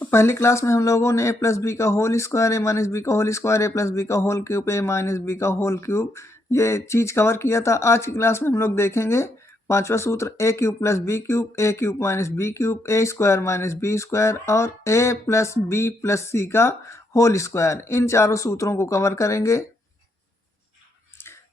पहली क्लास में हम लोगों ने ए प्लस बी का होल स्क्वायर, ए माइनस बी का होल स्क्वायर, ए प्लस बी का होल क्यूब, ए माइनस बी का होल क्यूब, ये चीज़ कवर किया था। आज की क्लास में हम लोग देखेंगे पांचवा सूत्र ए क्यूब प्लस बी क्यूब, ए क्यूब माइनस बी क्यूब, ए स्क्वायर माइनस बी स्क्वायर और ए प्लस बी प्लस सी का होल स्क्वायर। इन चारों सूत्रों को कवर करेंगे।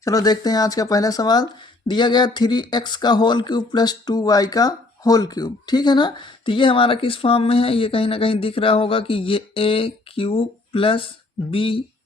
चलो देखते हैं आज का पहला सवाल। दिया गया 3x का होल क्यूब प्लस 2y का होल क्यूब, ठीक है ना। तो ये हमारा किस फॉर्म में है, ये कहीं ना कहीं दिख रहा होगा कि ये a cube plus b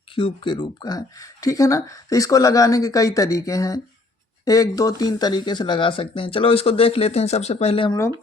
cube के रूप का है, ठीक है ना। तो इसको लगाने के कई तरीके हैं, 1 2 3 तरीके से लगा सकते हैं। चलो इसको देख लेते हैं। सबसे पहले हम लोग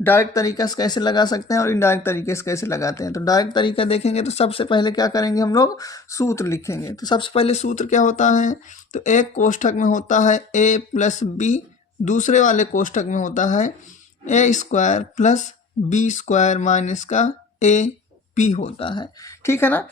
डायरेक्ट तरीका से कैसे लगा सकते हैं और इनडायरेक्ट तरीके से कैसे लगाते हैं। तो डायरेक्ट तरीका देखेंगे तो सबसे पहले क्या करेंगे, हम लोग सूत्र लिखेंगे। तो सबसे पहले सूत्र क्या होता है, तो एक कोष्ठक में होता है a प्लस बी, दूसरे वाले कोष्ठक में होता है A square plus B square minus का ए बी होता है, ठीक है ना।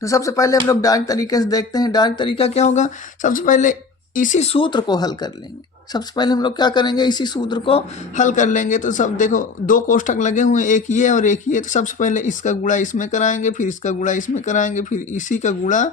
तो सबसे पहले हम लोग डायरेक्ट तरीके से देखते हैं। डायरेक्ट तरीका क्या होगा, सबसे पहले इसी सूत्र को हल कर लेंगे। सबसे पहले हम लोग क्या करेंगे, इसी सूत्र को हल कर लेंगे। तो सब देखो, दो कोष्ठक लगे हुए हैं, एक ये और एक ये। तो सबसे पहले इसका गुणा इसमें कराएंगे, फिर इसका गुणा इसमें कराएंगे, फिर इसी का गुणा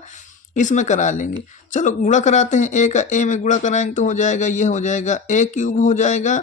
इसमें करा लेंगे। चलो गुणा कराते हैं। ए का ए में गुणा कराएंगे तो हो जाएगा, ये हो जाएगा ए क्यूब हो जाएगा,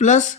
प्लस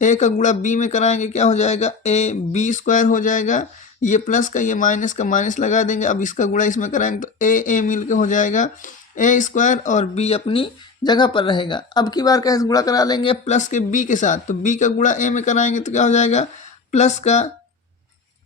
ए का गुणा बी में कराएंगे क्या हो जाएगा, ए बी स्क्वायर हो जाएगा। ये प्लस का ये माइनस का माइनस लगा देंगे। अब इसका गुणा इसमें कराएंगे तो ए मिल के हो जाएगा ए स्क्वायर और बी अपनी जगह पर रहेगा। अब की बार कैसे गुणा करा लेंगे, प्लस के बी के साथ। तो बी का गुणा ए में कराएंगे तो क्या हो जाएगा, प्लस का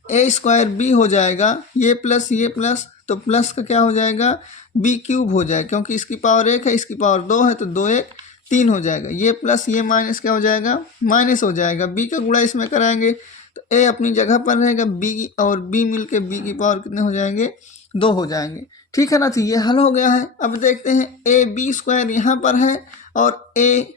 ए स्क्वायर बी हो जाएगा, ये प्लस तो प्लस का क्या हो जाएगा, बी क्यूब हो जाएगा, क्योंकि इसकी पावर 1 है, इसकी पावर 2 है, तो 2 1 3 हो जाएगा। ये प्लस ये माइनस क्या हो जाएगा, माइनस हो जाएगा। बी का गुणा इसमें कराएंगे तो ए अपनी जगह पर रहेगा, बी और बी मिलके बी की पावर कितने हो जाएंगे, 2 हो जाएंगे, ठीक है ना। तो ये हल हो गया है। अब देखते हैं ए बी स्क्वायर यहाँ पर है और ए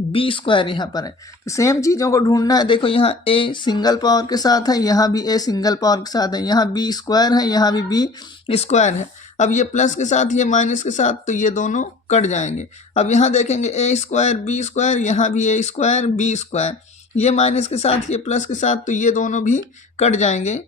बी स्क्वायर यहाँ पर है। तो सेम चीज़ों को ढूंढना है। देखो यहाँ ए सिंगल पावर के साथ है, यहाँ भी ए सिंगल पावर के साथ है, यहाँ बी स्क्वायर है, यहाँ भी बी स्क्वायर है। अब ये प्लस के साथ ये माइनस के साथ, तो ये दोनों कट जाएंगे। अब यहाँ देखेंगे ए स्क्वायर बी स्क्वायर, यहाँ भी ए स्क्वायर बी स्क्वायर, ये माइनस के साथ ये प्लस के साथ, तो ये दोनों भी कट जाएंगे।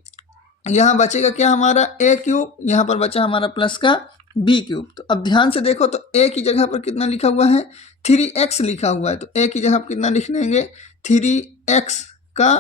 यहाँ बचेगा क्या हमारा ए क्यूब, यहाँ पर बचा हमारा प्लस का बी क्यूब। तो अब ध्यान से देखो तो ए की जगह पर कितना लिखा हुआ है, 3x लिखा हुआ है। तो ए की जगह पर कितना लिख लेंगे, 3x का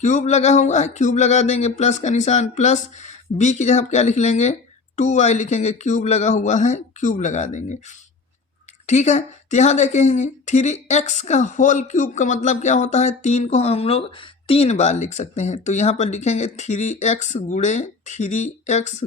क्यूब लगा हुआ है, क्यूब लगा देंगे, प्लस का निशान, प्लस बी की जगह पर क्या लिख लेंगे, 2y लिखेंगे, क्यूब लगा हुआ है, क्यूब लगा देंगे, ठीक है। तो यहाँ देखेंगे 3x का होल क्यूब का मतलब क्या होता है, 3 को हम लोग 3 बार लिख सकते हैं। तो यहाँ पर लिखेंगे 3x गुणे 3x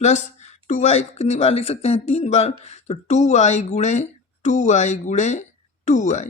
प्लस 2y को कितनी बार लिख सकते हैं, 3 बार। तो 2y गुणे 2y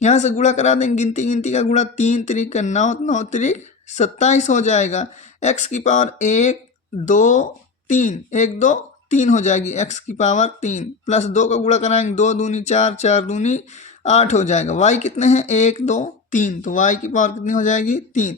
यहाँ से गुणा करा देंगे, गिनती का गुणा, 3 3 का 9 9 3 27 हो जाएगा। x की पावर 1 2 3 1 2 3 हो जाएगी, x की पावर 3 प्लस 2 का गुणा कराएंगे, 2 दूनी 4 4 दूनी 8 हो जाएगा। y कितने हैं, 1 2 3, तो y की पावर कितनी हो जाएगी, 3।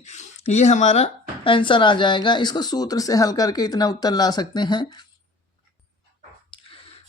ये हमारा आंसर आ जाएगा। इसको सूत्र से हल करके इतना उत्तर ला सकते हैं।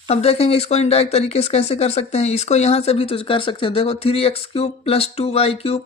अब देखेंगे इसको इनडायरेक्ट तरीके से कैसे कर सकते हैं। इसको यहाँ से भी तो कर सकते हैं। देखो 3x cube plus 2y cube,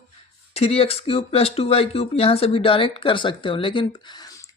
3x cube plus 2y cube, यहाँ से भी डायरेक्ट कर सकते हो, लेकिन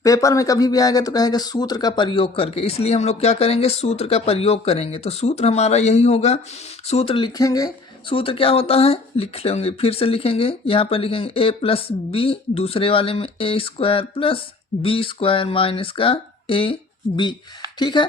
पेपर में कभी भी आएगा तो कहेगा सूत्र का प्रयोग करके, इसलिए हम लोग क्या करेंगे, सूत्र का प्रयोग करेंगे। तो सूत्र हमारा यही होगा। सूत्र लिखेंगे, सूत्र क्या होता है लिख लेंगे, फिर से लिखेंगे। यहाँ पर लिखेंगे a प्लस बी, दूसरे वाले में a square plus B square minus का ए बी, ठीक है।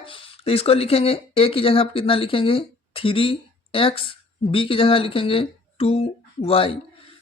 तो इसको लिखेंगे, a की जगह पर कितना लिखेंगे, 3x, b की जगह लिखेंगे 2y,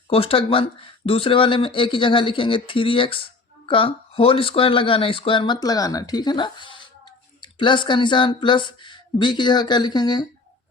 कोष्ठक बंद। दूसरे वाले में a की जगह लिखेंगे 3x का होल स्क्वायर लगाना, स्क्वायर मत लगाना, ठीक है ना, प्लस का निशान, प्लस b की जगह क्या लिखेंगे,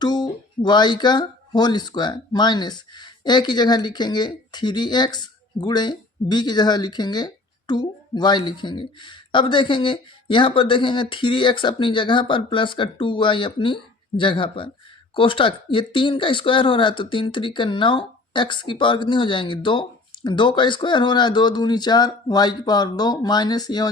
2y का होल स्क्वायर माइनस a की जगह लिखेंगे 3x गुणे b की जगह लिखेंगे 2y लिखेंगे। अब देखेंगे यहाँ पर देखेंगे 3x अपनी जगह पर प्लस का 2y अपनी जगह पर, कोष्ठक ये 3 का स्क्वायर हो रहा है, तो 3 3 का 9, x की पावर कितनी हो जाएंगी, 2 का स्क्वायर हो रहा है, 2 दूनी 4, y की पावर 2 माइनस ये हो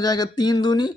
जाएगा 3 दूनी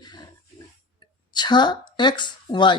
6xy।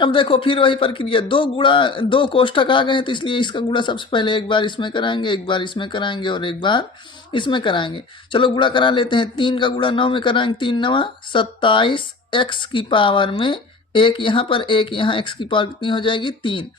अब देखो फिर वही प्रक्रिया, दो कोष्ठक आ गए हैं तो इसलिए इसका गुणा सबसे पहले एक बार इसमें कराएंगे, एक बार इसमें कराएंगे और एक बार इसमें कराएंगे। चलो गुणा करा लेते हैं। 3 का गुणा 9 में कराएंगे, 3 9 27 x की पावर में एक यहाँ पर एक यहाँ, x की पावर कितनी हो जाएगी 3।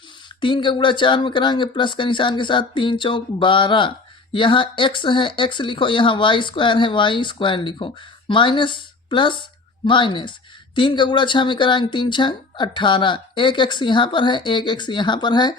3 का गुणा 4 में कराएंगे प्लस का निशान के साथ, 3 चौक 12, यहाँ x है x लिखो, यहाँ y स्क्वायर है y स्क्वायर लिखो, माइनस प्लस माइनस। 3 का गुणा 6 में कराएंगे, 3 6 18, एक x यहाँ पर है एक x यहाँ पर है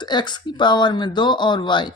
तो x की पावर में 2 और y।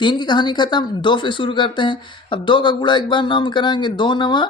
3 की कहानी खत्म। 2 से शुरू करते हैं। अब 2 का गुणा एक बार 9 में कराएंगे, 2 9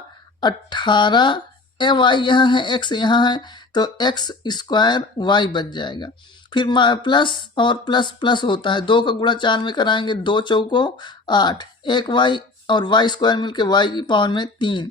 18, y यहाँ है x यहाँ है तो x स्क्वायर y बच जाएगा। फिर प्लस और प्लस प्लस होता है। 2 का गुणा 4 में कराएंगे, 2 चौको 8, एक y और y स्क्वायर मिलके y की पावर में 3,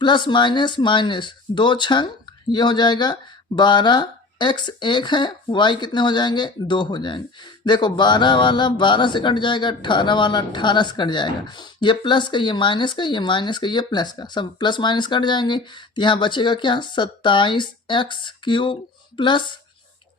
प्लस माइनस माइनस, 2 छंग ये हो जाएगा 12, x 1 है, y कितने हो जाएंगे 2 हो जाएंगे। देखो 12 वाला 12 से कट जाएगा, 18 वाला 18 से कट जाएगा, ये प्लस का ये माइनस का, ये माइनस का ये प्लस का, सब प्लस माइनस कट जाएंगे तो यहाँ बचेगा क्या 27x cube plus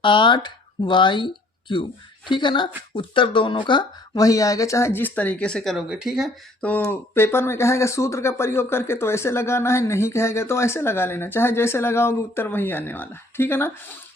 8y cube. ठीक है ना, उत्तर दोनों का वही आएगा चाहे जिस तरीके से करोगे। ठीक है, तो पेपर में कहेगा सूत्र का प्रयोग करके तो ऐसे लगाना है, नहीं कहेगा तो ऐसे लगा लेना, चाहे जैसे लगाओगे उत्तर वही आने वाला है। ठीक है ना,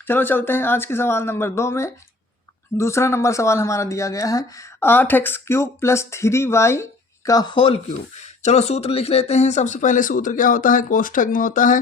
चलो चलते हैं आज के सवाल नंबर 2 में। दूसरा नंबर सवाल हमारा दिया गया है 8x क्यूब प्लस 3y का होल क्यूब। चलो सूत्र लिख लेते हैं। सबसे पहले सूत्र क्या होता है, कोष्ठक में होता है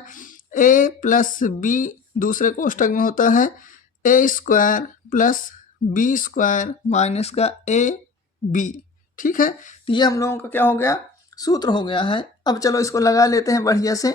a प्लस बी, दूसरे कोष्ठक में होता है a square plus B square minus का ए बी। ठीक है, तो ये हम लोगों का क्या हो गया, सूत्र हो गया है। अब चलो इसको लगा लेते हैं बढ़िया से।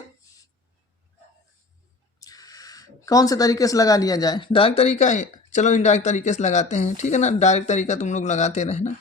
कौन से तरीके से लगा लिया जाए, डायरेक्ट तरीका है, चलो इनडायरेक्ट तरीके से लगाते हैं। ठीक है ना, डायरेक्ट तरीका तुम लोग लगाते रहना।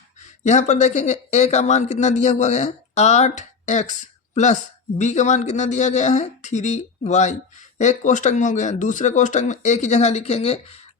यहाँ पर देखेंगे a का मान कितना दिया हुआ गया है 8x प्लस b का मान कितना दिया गया है 3y, एक कोष्ठक में हो गया। दूसरे कोष्ठक में a की जगह लिखेंगे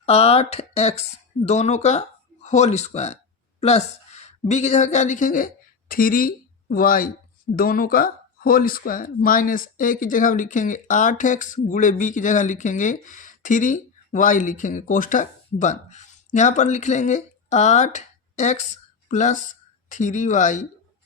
8x दोनों का होल स्क्वायर प्लस b की जगह क्या लिखेंगे 3y दोनों का होल स्क्वायर माइनस a की जगह लिखेंगे 8x गुणे b की जगह लिखेंगे 3y लिखेंगे, कोष्ठक बंद। यहाँ पर लिख लेंगे 8x प्लस 3y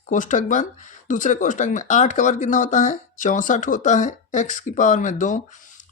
कोष्ठक बंद। दूसरे कोष्ठक में 8 का वर्ग कितना होता है 64 होता है, x की पावर में 2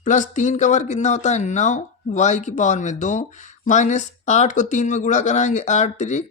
प्लस 3 का वर्ग कितना होता है 9, y की पावर में 2 माइनस 8 को 3 में गुणा कराएंगे, 8 3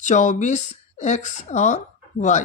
24 x और y।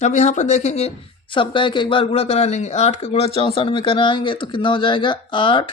अब यहाँ पर देखेंगे सबका एक एक बार गुणा करा लेंगे। 8 का गुणा 64 में कराएंगे तो कितना हो जाएगा 8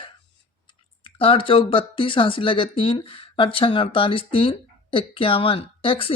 8 चौक 32, हासिल लगे 3, 8 छंग 48, 3 51, x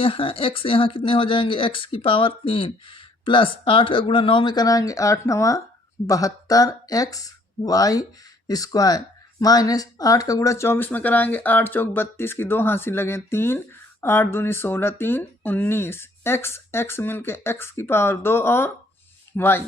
यहाँ कितने हो जाएंगे x की पावर 3 प्लस 8 का गुणा 9 में कराएंगे, 8 9 72 x y स्क्वायर माइनस 8 का गुणा 24 में कराएंगे, 8 चौक 32 की 2 हासिल लगे 3, 8 दूनी 16, 3 19, x मिलके x की पावर 2 और y।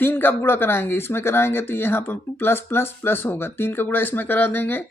3 का गुणा कराएंगे, इसमें कराएंगे तो यहाँ पर प्लस प्लस प्लस होगा, 3 का गुणा इसमें करा देंगे,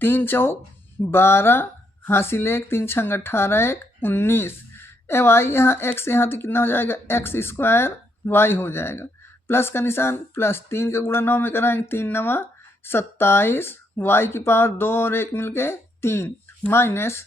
3 चौक 12 हासिल 1, 3 छंग 18 1 19, y यहाँ x यहाँ तो कितना हो जाएगा x स्क्वायर y हो जाएगा, प्लस का निशान प्लस। 3 का गुणा 9 में कराएंगे, 3 9 27 y की पावर 2 और 1 मिलके 3 माइनस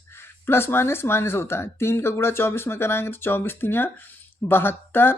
प्लस माइनस माइनस होता है। 3 का गुणा 24 में कराएंगे तो 24 3 72,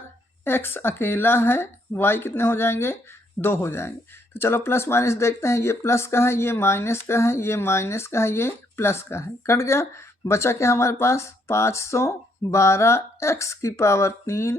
x अकेला है, y कितने हो जाएंगे 2 हो जाएंगे। तो चलो प्लस माइनस देखते हैं, ये प्लस का है, ये माइनस का है, ये माइनस का है, ये प्लस का है, कट गया। बचा क्या हमारे पास 512 x की पावर 3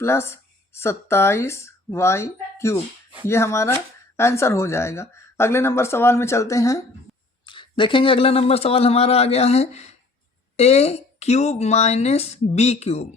प्लस 27 y क्यूब, ये हमारा आंसर हो जाएगा। अगले नंबर सवाल में चलते हैं। देखेंगे अगला नंबर सवाल हमारा आ गया है a cube minus b cube,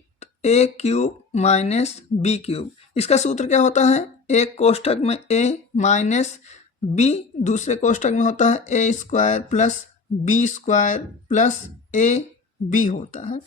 a cube minus b cube. इसका सूत्र क्या होता है, एक कोष्ठक में a माइनस b, दूसरे कोष्ठक में होता है a square plus b square plus a b होता है।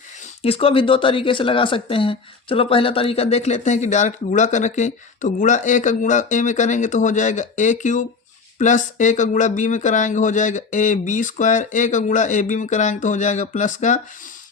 इसको भी दो तरीके से लगा सकते हैं। चलो पहला तरीका देख लेते हैं कि डायरेक्ट गुणा कर रखे, तो गुणा a का गुणा a में करेंगे तो हो जाएगा a क्यूब प्लस a का गुणा b में कराएंगे हो जाएगा a b स्क्वायर, a का गुणा a b में कराएंगे तो हो जाएगा प्लस का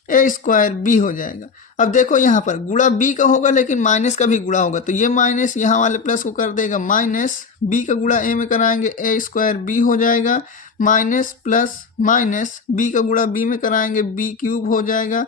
ए स्क्वायर बी हो जाएगा। अब देखो यहाँ पर गुणा बी का होगा लेकिन माइनस का भी गुणा होगा, तो ये माइनस यहाँ वाले प्लस को कर देगा माइनस, बी का गुणा ए में कराएंगे ए स्क्वायर बी हो जाएगा, माइनस प्लस माइनस, बी का गुणा बी में कराएंगे बी क्यूब हो जाएगा,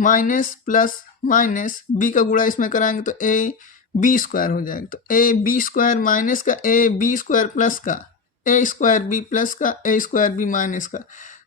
माइनस प्लस माइनस, बी का गुणा इसमें कराएंगे तो ए बी स्क्वायर हो जाएगा। तो ए बी स्क्वायर माइनस का ए बी स्क्वायर प्लस का ए स्क्वायर बी प्लस का ए स्क्वायर बी माइनस का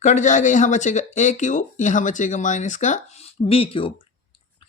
कट जाएगा, यहाँ बचेगा ए क्यूब, यहाँ बचेगा माइनस का बी क्यूब।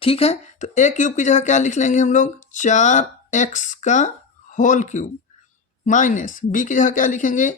ठीक है, तो ए क्यूब की जगह क्या लिख लेंगे हम लोग 4x का होल क्यूब, माइनस बी की जगह क्या लिखेंगे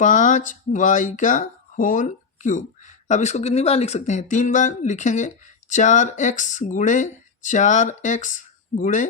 5y का होल क्यूब। अब इसको कितनी बार लिख सकते हैं 3 बार लिखेंगे, 4x गुणे 4x गुणे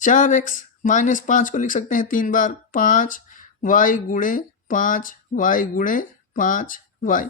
4x, माइनस 5 को लिख सकते हैं 3 बार, 5y गुणे 5y गुणे 5y,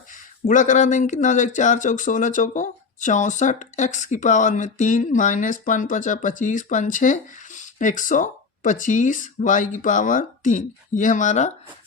गुणा करा देंगे कितना हो जाएगा 4 चौक 16 चौको 64, x की पावर में 3 माइनस 5 5 25 5 6 125 y की पावर 3, ये हमारा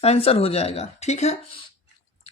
आंसर हो जाएगा। ठीक है,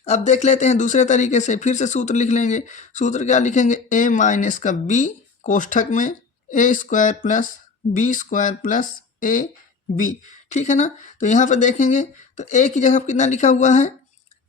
अब देख लेते हैं दूसरे तरीके से, फिर से सूत्र लिख लेंगे। सूत्र क्या लिखेंगे a माइनस का b कोष्ठक में a square plus B square plus a b. ठीक है ना, तो यहाँ पर देखेंगे तो a की जगह कितना लिखा हुआ है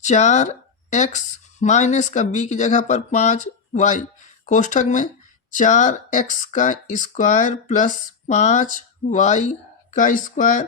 4x माइनस का b की जगह पर 5y कोष्ठक में 4x का स्क्वायर प्लस 5y का स्क्वायर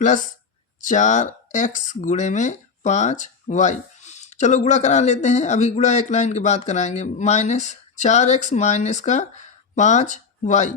प्लस 4x गुणे में 5y। चलो गुणा करा लेते हैं, अभी गुणा एक लाइन के बाद कराएंगे, माइनस 4x माइनस का 5y,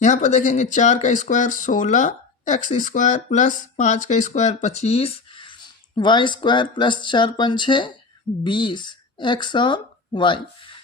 यहाँ पर देखेंगे 4 का स्क्वायर 16, x स्क्वायर प्लस 5 का square 25, y square plus 4 5 6 20, x और y।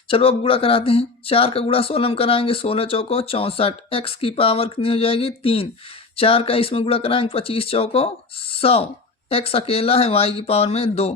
चलो अब गुणा कराते हैं, 4 का गुणा 16 में कराएंगे 16 चौको 64, x की पावर कितनी हो जाएगी 3, 4 का इसमें गुणा कराएंगे 25 चौको 100, x अकेला है y की पावर में 2,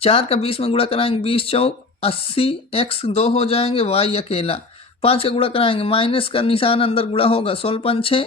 4 का 20 में गुणा कराएंगे 20 चौक 80, x 2 हो जाएंगे y अकेला, 5 का गुणा कराएंगे माइनस का निशान अंदर गुणा होगा 16 5 6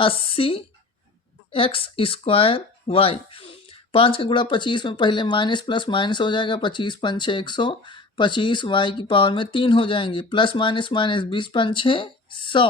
80 x स्क्वायर y, 5 का गुणा 25 में पहले माइनस प्लस माइनस हो जाएगा 25 5 6 125 y की पावर में 3 हो जाएंगे, प्लस माइनस माइनस 20 5 6 100,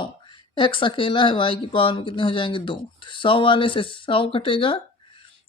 x अकेला है y की पावर में कितने हो जाएंगे 2, 100 वाले से 100 कटेगा,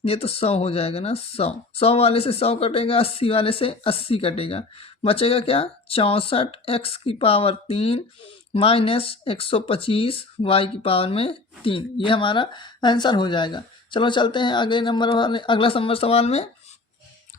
ये तो 100 हो जाएगा ना 100 वाले से 100 कटेगा, 80 वाले से 80 कटेगा, बचेगा क्या 64 x की पावर 3 माइनस 125 y की पावर में 3, ये हमारा आंसर हो जाएगा। चलो चलते हैं अगले नंबर वाले, अगला नंबर सवाल में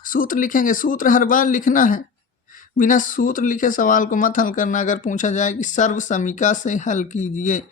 सूत्र लिखेंगे। सूत्र हर बार लिखना है, बिना सूत्र लिखे सवाल को मत हल करना। अगर पूछा जाए कि सर्व समीका से हल कीजिए,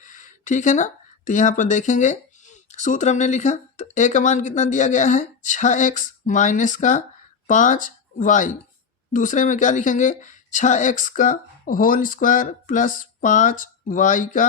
ठीक है ना, तो यहाँ पर देखेंगे सूत्र हमने लिखा, तो a का मान कितना दिया गया है 6x माइनस का 5y, दूसरे में क्या लिखेंगे 6x का होल स्क्वायर प्लस 5y का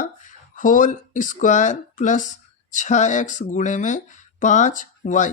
होल स्क्वायर प्लस 6x गुणे में 5y।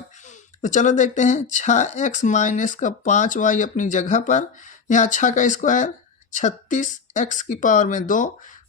तो चलो देखते हैं, 6x माइनस का 5y अपनी जगह पर, यहाँ 6 का स्क्वायर 36 x की पावर में 2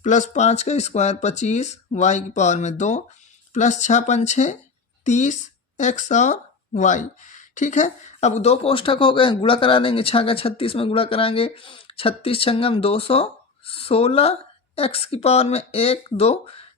प्लस 5 का स्क्वायर 25 y की पावर में 2 प्लस 6 5 6 30 x और y। ठीक है, अब 2 कोष्ठक हो गए, गुणा करा देंगे, 6 का 36 में गुणा कराएंगे 36 छंगम 216, x की पावर में 1 2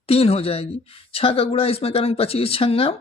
3 हो जाएगी, 6 का गुणा इसमें करेंगे 25 छंगम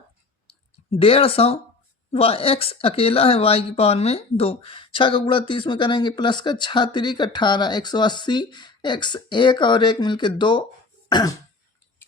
150, x अकेला है y की पावर में 2, 6 का गुणा 30 में करेंगे प्लस का 6 3 18 180, x 1 और 1 मिलके 2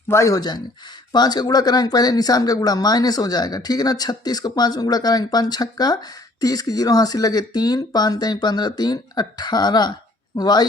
y हो जाएंगे। 5 का गुणा कराएंगे, पहले निशान का गुणा माइनस हो जाएगा, ठीक है ना, 36 को 5 में गुणा कराएंगे 5 छक्का 30 की 0 हासिल लगे 3 5 3 15 3 18, y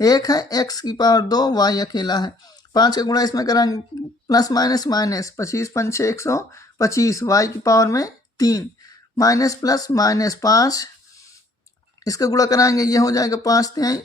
1 है, x की पावर 2 y अकेला है, 5 का गुणा इसमें कराएंगे प्लस माइनस माइनस 25 5 6 125, y की पावर में 3 माइनस प्लस माइनस 5, इसका गुणा कराएंगे ये हो जाएगा 5 3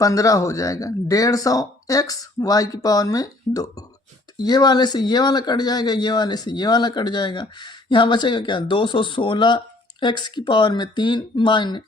15 हो जाएगा, 150 x y की पावर में 2, ये वाले से ये वाला कट जाएगा, ये वाले से ये वाला कट जाएगा, यहाँ बचेगा क्या 216 x की पावर में 3 माइनस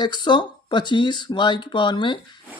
125 y की पावर में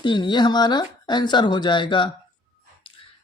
3, ये हमारा आंसर हो जाएगा।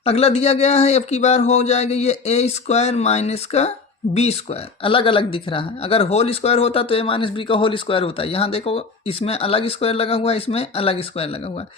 अगला दिया गया है, अब की बार हो जाएगा ये a स्क्वायर माइनस का बी स्क्वायर अलग अलग दिख रहा है। अगर होल स्क्वायर होता तो ए माइनस बी का होल स्क्वायर होता है। यहाँ देखो इसमें अलग स्क्वायर लगा हुआ है, इसमें अलग स्क्वायर लगा हुआ है।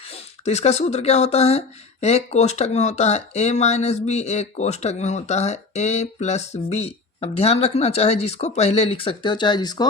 तो इसका सूत्र क्या होता है, एक कोष्ठक में होता है ए माइनस बी, एक कोष्ठक में होता है ए प्लस बी। अब ध्यान रखना, चाहे जिसको पहले लिख सकते हो चाहे जिसको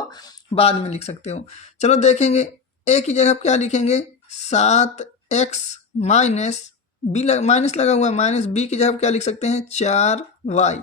बाद में लिख सकते हो। चलो देखेंगे, ए की जगह क्या लिखेंगे 7x माइनस बी, माइनस लगा हुआ है, माइनस बी की जगह क्या लिख सकते हैं 4y।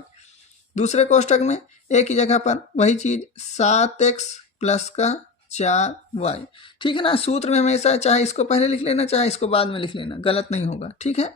दूसरे कोष्ठक में ए की जगह पर वही चीज 7x प्लस का 4y। ठीक है ना। सूत्र में हमेशा चाहे इसको पहले लिख लेना चाहे इसको बाद में लिख लेना, गलत नहीं होगा। ठीक है।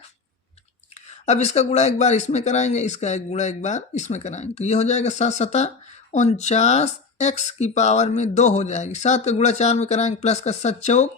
अब इसका गुणा एक बार इसमें कराएंगे, इसका एक गुणा एक बार इसमें कराएंगे, तो ये हो जाएगा 7 सता 49 x की पावर में 2 हो जाएगी। 7 का गुणा 4 में कराएंगे, प्लस का 7 चौक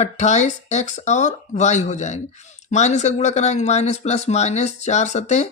28 x और y हो जाएंगे। माइनस का गुणा कराएंगे, माइनस प्लस माइनस 4 सते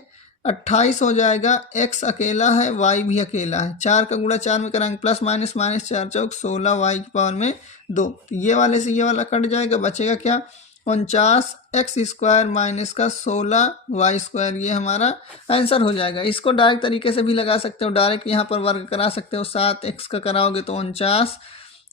28 हो जाएगा, x अकेला है y भी अकेला है। 4 का गुणा 4 में कराएंगे, प्लस माइनस माइनस 4 चौक 16 y की पावर में 2। तो ये वाले से ये वाला कट जाएगा, बचेगा क्या 49 एक्स स्क्वायर माइनस का 16 वाई स्क्वायर। ये हमारा आंसर हो जाएगा। इसको डायरेक्ट तरीके से भी लगा सकते हो, डायरेक्ट यहाँ पर वर्ग करा सकते हो। 7x का कराओगे तो 49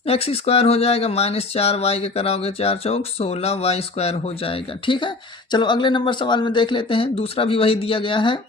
एक्स स्क्वायर हो जाएगा, माइनस 4y का कराओगे 4 चौक 16 वाई स्क्वायर हो जाएगा। ठीक है। चलो अगले नंबर सवाल में देख लेते हैं। दूसरा भी वही दिया गया है,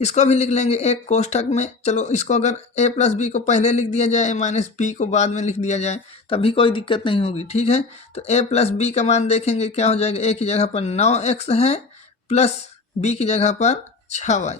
इसको भी लिख लेंगे एक कोष्ठक में। चलो इसको अगर a प्लस बी को पहले लिख दिया जाए, a माइनस बी को बाद में लिख दिया जाए, तभी कोई दिक्कत नहीं होगी। ठीक है। तो a प्लस बी का मान देखेंगे क्या हो जाएगा, a की जगह पर 9x है प्लस b की जगह पर 6y।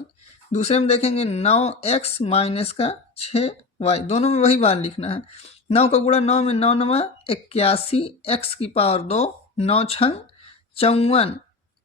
दूसरे में देखेंगे 9x माइनस का 6y, दोनों में वही मान लिखना है। 9 का गुणा 9 में 9 नमा 81 x की पावर 2, 9 छंग 54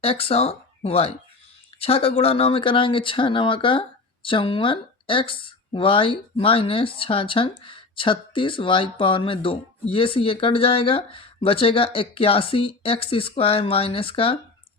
x और y। 6 का गुणा 9 में कराएंगे, 6 9 का 54 x y minus 6 छंग 36 y power में 2। ये से ये कट जाएगा, बचेगा 81 एक्स स्क्वायर माइनस का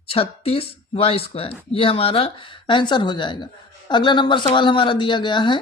36 वाई स्क्वायर। ये हमारा आंसर हो जाएगा। अगला नंबर सवाल हमारा दिया गया है।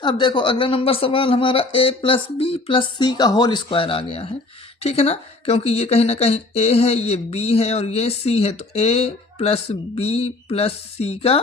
अब देखो अगला नंबर सवाल हमारा a प्लस बी प्लस सी का होल स्क्वायर आ गया है। ठीक है ना, क्योंकि ये कहीं ना कहीं a है, ये b है और ये c है, तो a प्लस बी प्लस सी का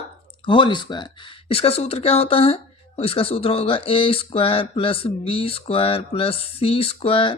होल स्क्वायर। इसका सूत्र क्या होता है, इसका सूत्र होगा a square plus B square plus c square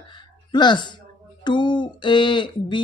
plus 2ab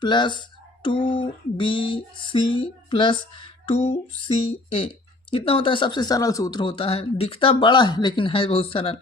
plus 2bc plus 2ca। कितना होता है, सबसे सरल सूत्र होता है, दिखता बड़ा है लेकिन है बहुत सरल।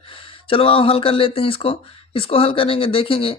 चलो आओ हल कर लेते हैं इसको हल करेंगे। देखेंगे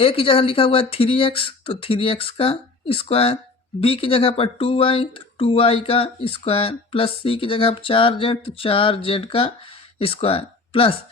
a की जगह लिखा हुआ है 3x, तो 3x का स्क्वायर, b की जगह पर 2y तो 2y का स्क्वायर, प्लस c की जगह पर 4z तो 4z का स्क्वायर, प्लस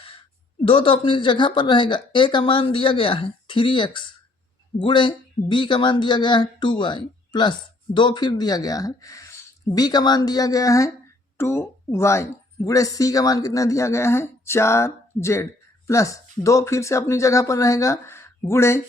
2 तो अपनी जगह पर रहेगा। a का मान दिया गया है 3x गुणे b का मान दिया गया है 2y प्लस 2 फिर दिया गया है, b का मान दिया गया है 2y गुणे c का मान कितना दिया गया है 4z प्लस 2 फिर से अपनी जगह पर रहेगा, गुणे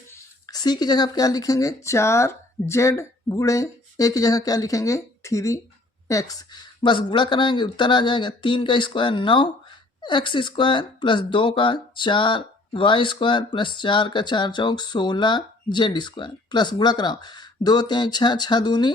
c की जगह क्या लिखेंगे 4z गुणे a की जगह क्या लिखेंगे 3x। बस गुणा कराएंगे, उत्तर आ जाएगा 3 का स्क्वायर 9x स्क्वायर प्लस 2 का 4y स्क्वायर प्लस 4 का 4 चौक 16z स्क्वायर, प्लस गुणा कराओ 2 3 6 6 दूनी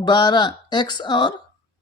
12 x और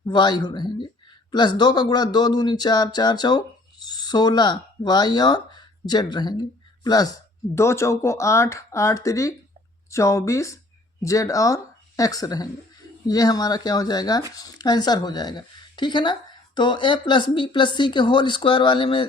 y हो रहेंगे, प्लस 2 का गुणा 2 दूनी 4 4 चौक 16 y और z रहेंगे, प्लस 2 चौको 8 8 तिरिक 24 z और x रहेंगे। ये हमारा क्या हो जाएगा, आंसर हो जाएगा। ठीक है ना। तो a प्लस बी प्लस सी के होल स्क्वायर वाले में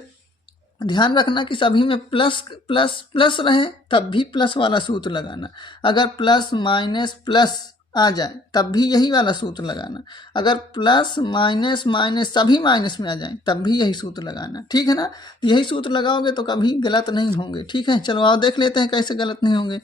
ध्यान रखना कि सभी में प्लस प्लस प्लस रहे, तब भी प्लस वाला सूत्र लगाना। अगर प्लस माइनस प्लस आ जाए तब भी यही वाला सूत्र लगाना। अगर प्लस माइनस माइनस सभी माइनस में आ जाए तब भी यही सूत्र लगाना। ठीक है ना। यही सूत्र लगाओगे तो कभी गलत नहीं होंगे। ठीक है। चलो आओ देख लेते हैं कैसे गलत नहीं होंगे।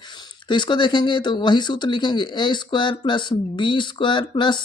तो इसको देखेंगे तो वही सूत्र लिखेंगे, a square plus B square plus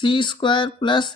c square plus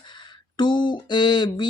2ab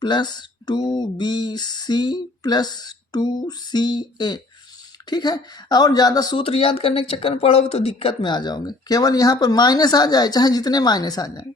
plus 2bc plus 2ca। ठीक है। और ज़्यादा सूत्र याद करने के चक्कर में पढ़ोगे तो दिक्कत में आ जाओगे। केवल यहाँ पर माइनस आ जाए, चाहे जितने माइनस आ जाए,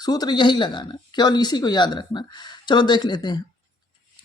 सूत्र यही लगाना, केवल इसी को याद रखना। चलो देख लेते हैं।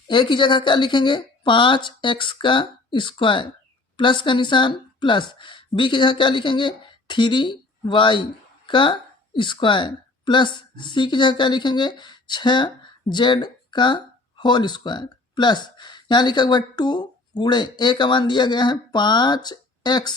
a की जगह क्या लिखेंगे 5x का स्क्वायर, प्लस का निशान प्लस, b की जगह क्या लिखेंगे 3y का स्क्वायर प्लस सी की जगह क्या लिखेंगे 6z का होल स्क्वायर प्लस यहाँ लिखा हुआ 2 गुणे ए का मान दिया गया है 5x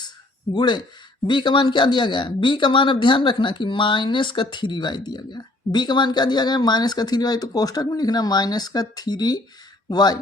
गुणे बी का मान क्या दिया गया है, बी का मान अब ध्यान रखना कि माइनस का 3y दिया गया है। बी का मान क्या दिया गया है, माइनस का 3y, तो कोष्टक में लिखना माइनस का 3y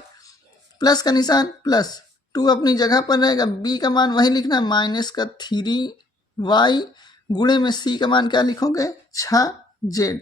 प्लस का निशान प्लस 2 अपनी जगह पर रहेगा, बी का मान वही लिखना माइनस का 3y गुणे में सी का मान क्या लिखोगे 6z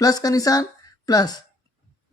प्लस का निशान प्लस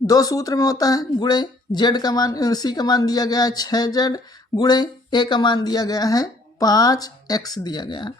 2 सूत्र में होता है गुणे, z का मान सी का मान दिया गया है 6z गुणे ए का मान दिया गया है 5x दिया गया है।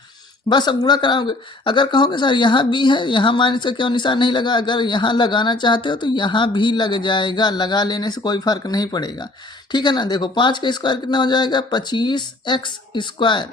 बस अब गुणा कराओगे। अगर कहोगे सर यहाँ भी है, यहाँ माइनस का क्यों निशान नहीं लगा, अगर यहाँ लगाना चाहते हो तो यहाँ भी लग जाएगा, लगा लेने से कोई फर्क नहीं पड़ेगा, ठीक है ना। देखो 5 का स्क्वायर कितना हो जाएगा 25x स्क्वायर,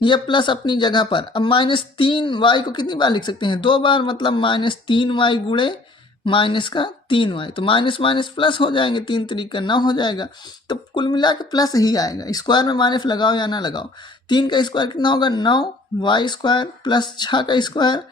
ये प्लस अपनी जगह पर। अब माइनस 3y को कितनी बार लिख सकते हैं 2 बार, मतलब माइनस 3y गुणे माइनस का 3y, तो माइनस माइनस प्लस हो जाएंगे, 3 तरीका 9 हो जाएगा, तो कुल मिला के प्लस ही आएगा। स्क्वायर में माइनस लगाओ या ना लगाओ, 3 का स्क्वायर कितना होगा 9y स्क्वायर प्लस 6 का स्क्वायर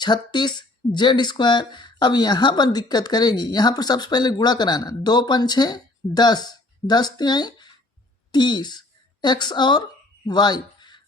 36z स्क्वायर। अब यहाँ पर दिक्कत करेगी, यहाँ पर सबसे पहले गुणा कराना, 2 पंच 6 10, 10 तिहाई 30 x और y।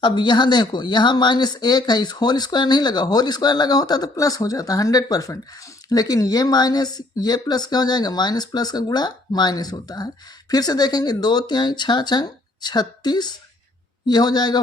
अब यहाँ देखो यहाँ माइनस 1 है, इस होल स्क्वायर नहीं लगा, होल स्क्वायर लगा होता तो प्लस हो जाता 100%, लेकिन ये माइनस ये प्लस क्या हो जाएगा, माइनस प्लस का गुणा माइनस होता है। फिर से देखेंगे 2 तिहाई 6 छंग 36, ये हो जाएगा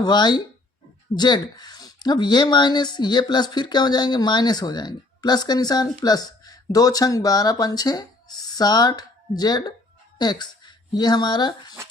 yz। अब ये माइनस ये प्लस फिर क्या हो जाएंगे माइनस हो जाएंगे, प्लस का निशान प्लस 2 छंग 12 पंछे 60zx, ये हमारा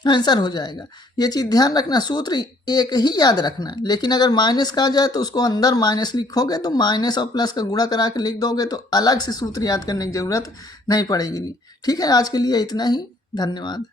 आंसर हो जाएगा। ये चीज़ ध्यान रखना, सूत्र एक ही याद रखना, लेकिन अगर माइनस का आ जाए तो उसको अंदर माइनस लिखोगे तो माइनस और प्लस का गुणा करा के लिख दोगे तो अलग से सूत्र याद करने की ज़रूरत नहीं पड़ेगी। ठीक है, आज के लिए इतना ही, धन्यवाद।